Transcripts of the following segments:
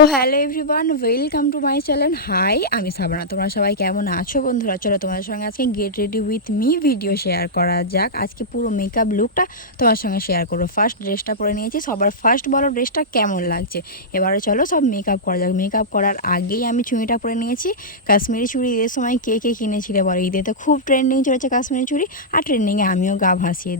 O hello everyone, welcome to my channel. Hi, আমি সাবনা। তোমরা সবাই কেমন আছো বন্ধুরা? চলো তোমাদের সঙ্গে আজকে get ready with me video share করা যাক। আজকে পুরো মেকআপ লুকটা তোমার সঙ্গে শেয়ার করবো। ফার্স্ট ড্রেসটা পরে নিয়েছি, সবার ফার্স্ট বলো ড্রেসটা কেমন লাগছে। এবারে চলো সব মেকআপ করা যাক। মেকআপ করার আগেই আমি চুড়িটা পরে নিয়েছি। কাশ্মীরি চুড়ি ঈদের সময় কে কে কিনেছিলে বলো? ঈদে তো খুব ট্রেন্ডিং চলেছে কাশ্মীরি চুড়ি, আর ট্রেন্ডিংয়ে আমিও গা ভাসিয়ে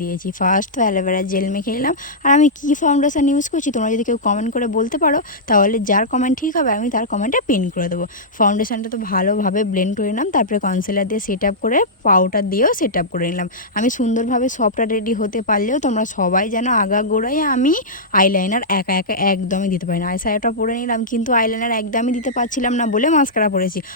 দিয়েছি। ফার্স্ট তো অ্যালোভেরা জেল মেখে নিলাম। আর আমি কী ফাউন্ডেশন ইউজ করছি তোমরা যদি কেউ কমেন্ট করে বলতে পারো, তাহলে যার কমেন্ট ঠিক হবে আমি তার কমেন্টে পিন করে দেবো। ফাউন্ডেশনটা তো ভালোভাবে ব্লেন্ড করে নিলাম, তারপরে কনসিলার দিয়ে সেট আপ করে পাউডার দিয়েও সেট আপ করে নিলাম। আমি সুন্দরভাবে সবটা রেডি হতে পারলেও তোমরা সবাই যেন আগাগোড়াই আমি আইলাইনার একা একা একদমই দিতে পারি না। আইশ্যাডোটা পরে নিলাম, কিন্তু আইলাইনার একদমই দিতে পারছিলাম না বলে মাস্কারা পরেছি।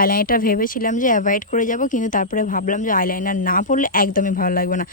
আইলাইনারটা ভেবেছিলাম যে অ্যাভয়েড করে যাব, কিন্তু তারপরে ভাবলাম যে আইলাইনার না পরলে একদমই ভালো লাগবে না।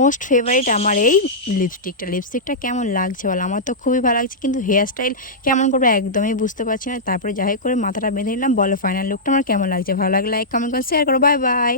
মোস্ট ফেভারিট আমার এই লিপস্টিকটা কেমন লাগছে বলো? আমার তো খুবই ভালো লাগছে, কিন্তু হেয়ার স্টাইল কেমন করবো একদমই বুঝতে পারছি না। তারপরে যাই করে মাথাটা বেঁধে নিলাম। বলো ফাইনাল লুকটা আমার কেমন লাগছে? ভালো লাগলে লাইক কমেন্ট করে শেয়ার করো। Bye bye.